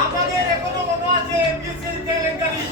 আমাদের এখনো মনে আছে বিএসএল কেলেঙ্কারি,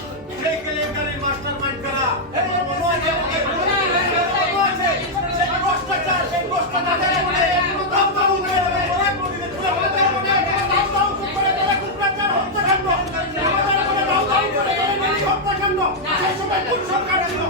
সেই কেলেঙ্কারির মাস্টারমাইন্ড কারা এখনো মনে আছে আমাদের। মনে আছে সেই ভ্রষ্টাচার, সেই ভ্রষ্টাচারের মনে দাম উঠে যাবে অনেক নদীতে তুলে আমাদের মনে দাম করে করে কুপ্রাচার হত্যাকাণ্ড, আমাদের মনে দাম করে করে হত্যাকাণ্ড। সেই সময় কোন সরকার ছিল?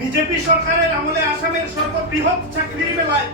বিজেপি সরকারের আমলে আসামের সর্ববৃহৎ চাকরির বেলায়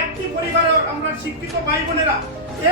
একটি পরিবারের আমরা শিক্ষিত ভাই বোনেরা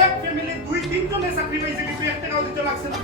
এক ফ্যামিলি 2-3 জনে চাকরি পাইছে, কিন্তু 1 টাকাও দিতে লাগছে না।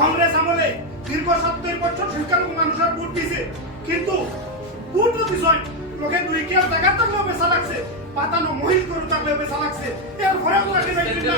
কংগ্রেস আমলে দীর্ঘ 70 বছর সংখ্যালঘু মানুষের ভোট দিছে, কিন্তু ভোট দিছয় লোকে 2 কেয়ার জায়গা থাকলেও বেচা লাগছে, পাতানো মহিল করে থাকলেও বেচা লাগছে। এর ঘরে চাকরি পাইছে না,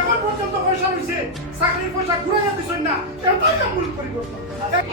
এখন পর্যন্ত পয়সা হইছে, চাকরির পয়সা ঘুরাইয়া দিছয় না। এটাই মূল পরিবর্তন।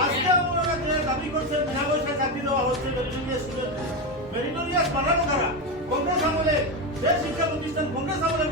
আজকে ওনারা দাবি করছেন বিনা পয়সা চাকরি দেওয়া হচ্ছে মেরিটোরিয়াস স্টুডেন্টদের। মেরিটোরিয়াস বানানো কারা? কংগ্রেস আমলে যে শিক্ষা প্রতিষ্ঠান কংগ্রেস আমলে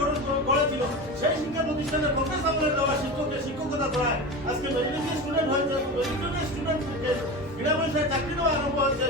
গড়েছিল, সেই শিক্ষা প্রতিষ্ঠানে কংগ্রেস আমলে দেওয়া শিক্ষককে শিক্ষকতা করায় আজকে মেরিটোরিয়াস স্টুডেন্ট হয়েছে। মেরিটোরিয়াস স্টুডেন্টকে বিনা পয়সায় চাকরি দেওয়া আরম্ভ হয়েছে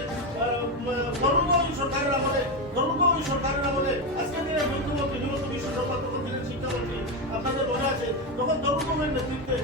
তরুণ সরকারের আমলে। তরুণ সরকারের আমলে আজকে দিনে মুখ্যমন্ত্রী হিমন্ত বিশ্ব শর্মা তখন ছিলেন শিক্ষামন্ত্রী, আপনাদের মনে আছে, তখন তরুণের নেতৃত্বে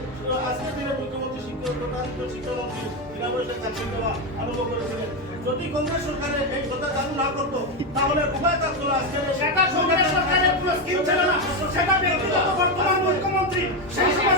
আজকে দিনে মুখ্যমন্ত্রী শিক্ষামন্ত্রী বিনা পয়সায় চাকরি দেওয়া আরম্ভ করেছিলেন। যদি কংগ্রেস সরকারের এই কথা চালু না করতো তাহলে উপায় থাকতো না। আজকে সেটা কংগ্রেস সরকারের পুরো স্কিম ছিল না, সেটা ব্যক্তিগত বর্তমান মুখ্যমন্ত্রী সেই সময়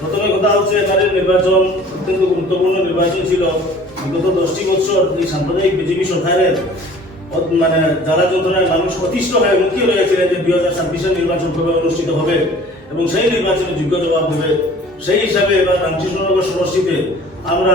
প্রথমে কথা হচ্ছে এবারের নির্বাচন অত্যন্ত গুরুত্বপূর্ণ নির্বাচন ছিল। বিগত 10টি বছর এই সাম্প্রদায়িক বিজেপি সরকারের মানে যারা যন্ত্রণায় মানুষ অতিষ্ঠ হয়ে মুখিয়ে রয়েছিলেন যে 2026-এর নির্বাচন কবে অনুষ্ঠিত হবে এবং সেই নির্বাচনে যোগ্য জবাব হবে, সেই হিসাবে এবার রামকৃষ্ণনগর সমষ্টিতে আমরা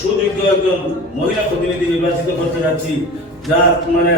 সুযোগ্য একজন মহিলা প্রতিনিধি নির্বাচিত করতে যাচ্ছি, যার মানে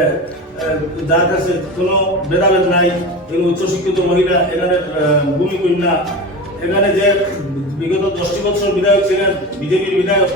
যার কাছে কোনো ভেদাভেদ নাই, তিনি উচ্চশিক্ষিত মহিলা, এখানে ভূমিকন্যা, এখানে যে বিগত 10টি বছর বিধায়ক ছিলেন বিজেপির বিধায়ক,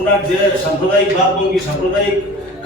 ওনার যে সাম্প্রদায়িক ভাবভঙ্গি, সাম্প্রদায়িক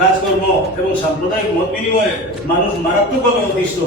কাজকর্ম এবং সাম্প্রদায়িক মত বিনিময়ে মানুষ মারাত্মকভাবে অতিষ্ঠ।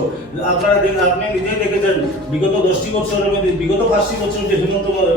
আপনি নিজেই দেখেছেন বিগত 10টি বছরের মধ্যে বিগত 5টি বছর যে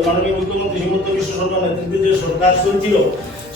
মাননীয় মুখ্যমন্ত্রী হিমন্ত বিশ্ব শর্মা নেতৃত্বে যে সরকার চলছিল,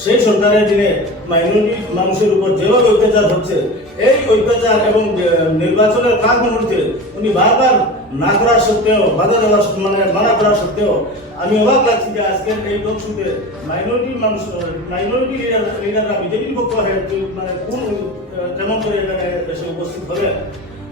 সেই সরকারের দিনে মাইনরিটি মানুষের উপর যেভাবে অত্যাচার হচ্ছে, এই অত্যাচার এবং নির্বাচনের প্রাক মুহূর্তে উনি বারবার না করার সত্ত্বেও, বাধা দেওয়ার মানে মানা করার সত্ত্বেও আমি অবাক লাগছি যে আজকের এই লোকসূতে মাইনরিটি লিডাররা বিজেপির পক্ষ হয়ে মানে কোন কেমন করে এখানে এসে উপস্থিত হবে।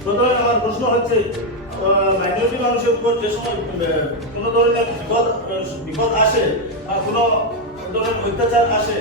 প্রথমে আমার প্রশ্ন হচ্ছে, মাইনরিটি মানুষের উপর যে সময় কোনো ধরনের বিপদ আসে বা কোনো ধরনের অত্যাচার আসে,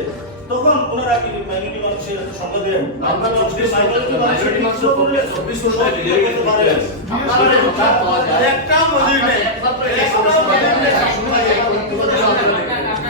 তখন ওনারা কি মাইনরিটি মানুষের সঙ্গ দেন?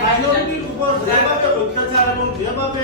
মাইনরিটির উপর যেভাবে অত্যাচার এবং যেভাবে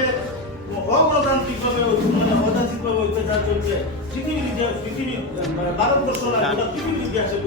অগণতান্ত্রিকভাবে মানে অযাচিতভাবে অত্যাচার চলছে, ভারতবর্ষ না গোটা পৃথিবীর ইতিহাসে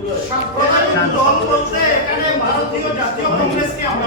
দল বলতে এখানে ভারতীয় জাতীয় কংগ্রেসকে আমরা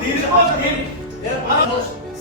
দীর্ঘদিন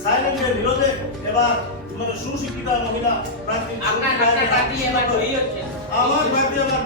সাইলেন্টের বিরোধে এবার মানে সুশিক্ষিত মহিলা প্রার্থী আমার প্রার্থী আমার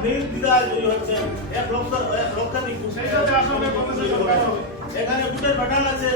নির্দ্বিধায় জয়ী হচ্ছেন। 1 লক্ষাধিক এখানে ভোটের প্যাটার্ন আছে,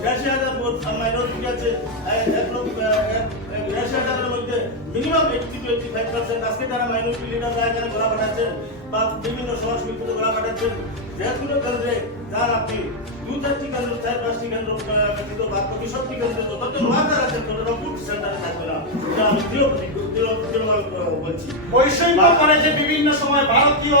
82,000 ভোট মাইনরিটি আছে, 82,000-এর মধ্যে মিনিমাম 80-85% আজকে যারা মাইনরিটি লিডাররা এখানে ঘোরা পাঠাচ্ছেন বা বিভিন্ন সমাজ সমিতিতে ঘোরা পাঠাচ্ছেন, যেগুলো কেন্দ্রে যার আপনি 2-4টি কেন্দ্র, 4-5টি কেন্দ্র ব্যতীত বাকি সবটি কেন্দ্রে যত ওয়ার্কার আছেন তত বুথ সেন্টারে থাকবে না, এটা আমি দৃঢ়ভাবে বলছি। বৈষম্য করে যে বিভিন্ন সময় ভারতীয়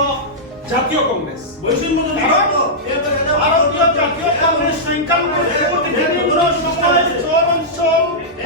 জাতীয় কংগ্রেস বৈষম্য ভারতীয় জাতীয় কংগ্রেস সংখ্যালঘু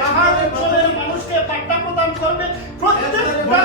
পাহাড় অঞ্চলের মানুষকে পাট্টা প্রদান করবে। প্রত্যেকটা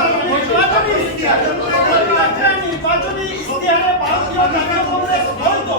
নির্বাচনী ইশতেহারে ভারতীয় জাতীয় কংগ্রেস বলত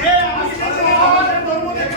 যে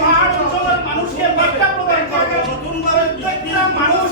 পাহাড় অঞ্চলের মানুষকে পাট্টা প্রদান করবে। প্রত্যেকটা মানুষ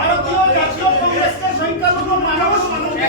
ভারতীয় জাতীয় কংগ্রেসকে সংখ্যালঘু মানুষ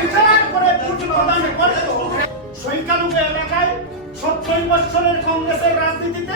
বিচার করে ভোট প্রদান করত। সংখ্যালঘু এলাকায় 70 বছরের কংগ্রেসের রাজনীতিতে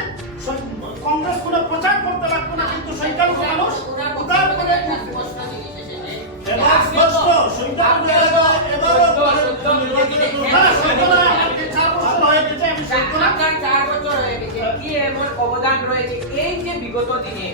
কংগ্রেস কোনো প্রচার করতে লাগতো না, কিন্তু সংখ্যালঘু মানুষ উদার করে অবদান রয়েছে হয়েছে এই যে বিগত দিনে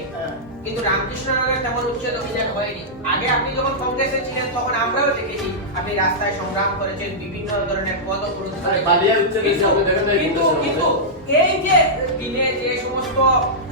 কিন্তু রামকৃষ্ণনগরে তেমন উচ্ছেদ অভিযান হয়নি। আগে আপনি যখন কংগ্রেসে ছিলেন তখন আমরাও দেখেছি আপনি রাস্তায় সংগ্রাম করেছেন, বিভিন্ন ধরনের পদ অবরোধ কিন্তু এই যে দিনে যে সমস্ত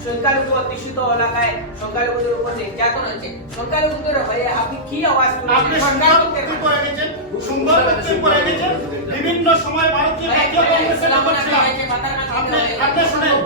সংখ্যালঘু অধ্যুষিত এলাকায় সংখ্যালঘুদের উপর নির্যাতন হচ্ছে, সংখ্যালঘুদের হয়ে আপনি কি আওয়াজ আপনি সুন্দর বক্তব্য করে গেছেন। বিভিন্ন সময় ভারতীয় জাতীয় কংগ্রেসের লোক ছিলাম। আপনি শুনেন,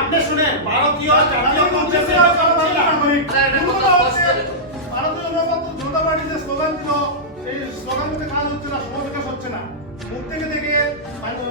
আপনি শুনেন, ভারতীয় জাতীয় কংগ্রেসের লোক ছিলাম। ভারতীয় জনতা পার্টি যে স্লোগান ছিল, এই স্লোগান থেকে কাজ হচ্ছে না, সমাজ বিকাশ হচ্ছে না। মুখ থেকে দেখে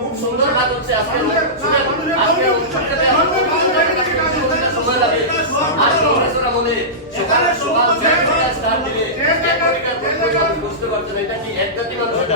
খুব সুন্দর কাজ হচ্ছে আজকে বুঝতে পারছেন এটা কি এক জাতি মানুষের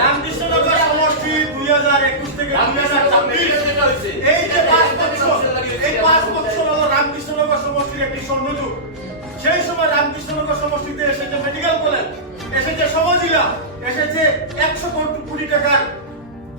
রামকৃষ্ণনগর সমষ্টি 2021 থেকে 2026 এই যে 5 বছর হলো রামকৃষ্ণনগর সমষ্টির একটি স্বর্ণযুগ। সেই সময় রামকৃষ্ণনগর সমষ্টিতে এসেছে মেডিকেল কলেজ, এসেছে সমাজিলা, এসেছে 100 কোটি টাকার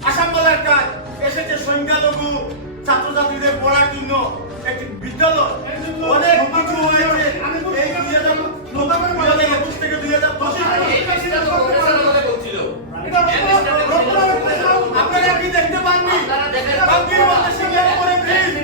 আসামবালার কাজ, এসেছে সংখ্যালঘু ছাত্রছাত্রীদের পড়ার জন্য একটি বিদ্যালয়, অনেক কিছু হয়েছে। এই 2021 থেকে 2025 আপনারা কি দেখতে পাননি? বাকির মধ্যে সিঙ্গার করে ব্রিজ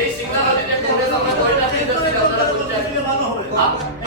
এই সিঙ্গারাতে কংগ্রেস আমরা কয়টা ব্রিজ আছে আপনারা বলছেন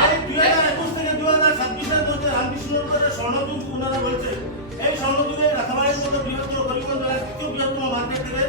এই 2021 থেকে 2026 এর মধ্যে রামকৃষ্ণনগরের স্বর্ণযুগ ওনারা বলছে। এই স্বর্ণযুগে রাখাবাড়ির মধ্যে বৃহত্তর করিমগঞ্জ জেলার দ্বিতীয় বৃহত্তম মার্কেট থেকে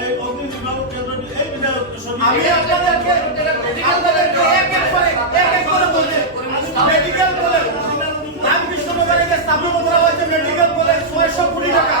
এই অগ্নি বিভাগ কেন্দ্র এই বিধায়ক আমি আপনাদেরকে এক এক করে বলছি। মেডিকেল কলেজ রামকৃষ্ণনগরে যে স্থাপন করা হয়েছে মেডিকেল কলেজ 600 কোটি টাকা।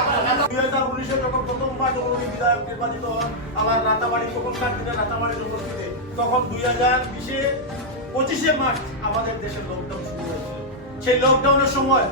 2019 যখন প্রথমবার উনি বিধায়ক নির্বাচিত হন আমার রাতাবাড়ি তখনকার দিনে রাতাবাড়ির উপস্থিতি, তখন 2025 মার্চ আমাদের দেশে লকডাউন শুরু হয়েছিল। সেই লকডাউনের সময়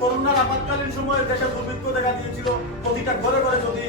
করোনার আপাতকালীন সময়ে দেশে দুর্ভিক্ষ দেখা দিয়েছিল। প্রতিটা ঘরে ঘরে যদি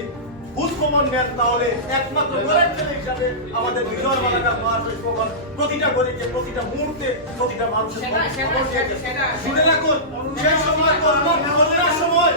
খোঁজ খবর নেন তাহলে একমাত্র ঘরের ছেলে হিসাবে আমাদের বিজয় মালাকার মহাশয় খবর প্রতিটা ঘরে গিয়ে প্রতিটা মুহূর্তে প্রতিটা মানুষের খবর দিয়েছে। শুনে রাখুন, সেই সময় করোনার সময়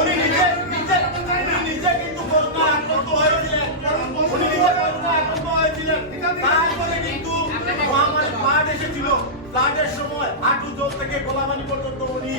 উনি নিজে কিন্তু করোনা আক্রান্ত হয়েছিলেন। উনি নিজে করোনা আক্রান্ত হয়েছিলেন। তারপরে কিন্তু মহামারী ফ্লাড এসেছিল। ফ্লাডের সময় হাঁটু জল থেকে গোলামানি পর্যন্ত উনি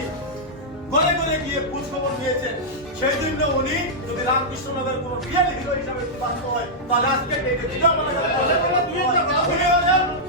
ঘরে ঘরে গিয়ে খোঁজ খবর নিয়েছেন। সেই জন্য উনি যদি রামকৃষ্ণনগর কোন রিয়েল হিরো হিসাবে বাধ্য হয় তাহলে আজকে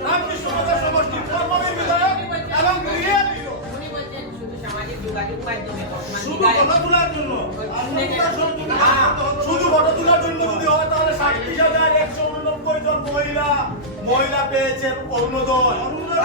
রামকৃষ্ণনগর সমষ্টির কর্মবীর বিধায়ক এবং রিয়েল হিরো। শুধু সামাজিক যোগাযোগ মাধ্যমে শুধু কথা তোলার জন্য শুধু ফটো তোলার জন্য যদি হয় তাহলে 37,189 জন মহিলা পেয়েছেন অরুণোদয়।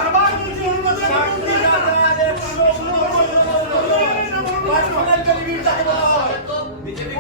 আবার বলছি অরুণোদয় 37,189 জন পার্সোনাল বেনিফিট তাকে বলা হয়। বিজেপি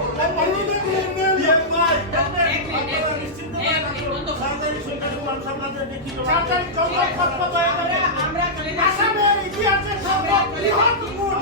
আমরা চলে যাচ্ছি আসামের ইতিহাসের সর্ববৃহৎ মুঠ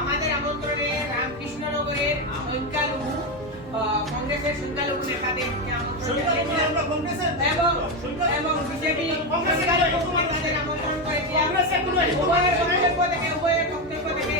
আমাদের আমন্ত্রণে রামকৃষ্ণনগরের সংখ্যালঘু কংগ্রেসের সংখ্যালঘু নেতাদেরকে আমন্ত্রণ এবং বিজেপি নেতাদের আমন্ত্রণ করেছি। উভয়ের বক্তব্য থেকে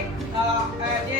যে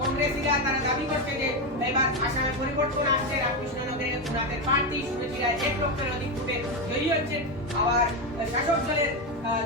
কংগ্রেসীরা তারা দাবি করছে যে এবার আসামে পরিবর্তন আসছে, রামকৃষ্ণনগরে ওনাদের প্রার্থী সুমেশিরা 1 লক্ষের অধিক ভোটে জয়ী হচ্ছেন। আবার শাসক দলের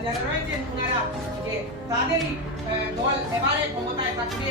যারা রয়েছেন ওনারা যে তাদেরই দল এবারে ক্ষমতায় থাকবে,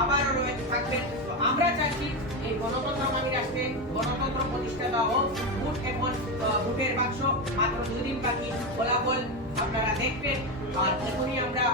আবারও থাকবেন। তো আমরা চাচ্ছি এই গণতন্ত্রকামী রাষ্ট্রে গণতন্ত্র প্রতিষ্ঠা দেওয়া হোক। ভোট এখন ভোটের বাক্স, মাত্র 2 দিন বাকি, ফলাফল আপনারা দেখবেন। আর এখনই আমরা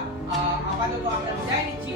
আপাতত আমরা বিদায় নিচ্ছি।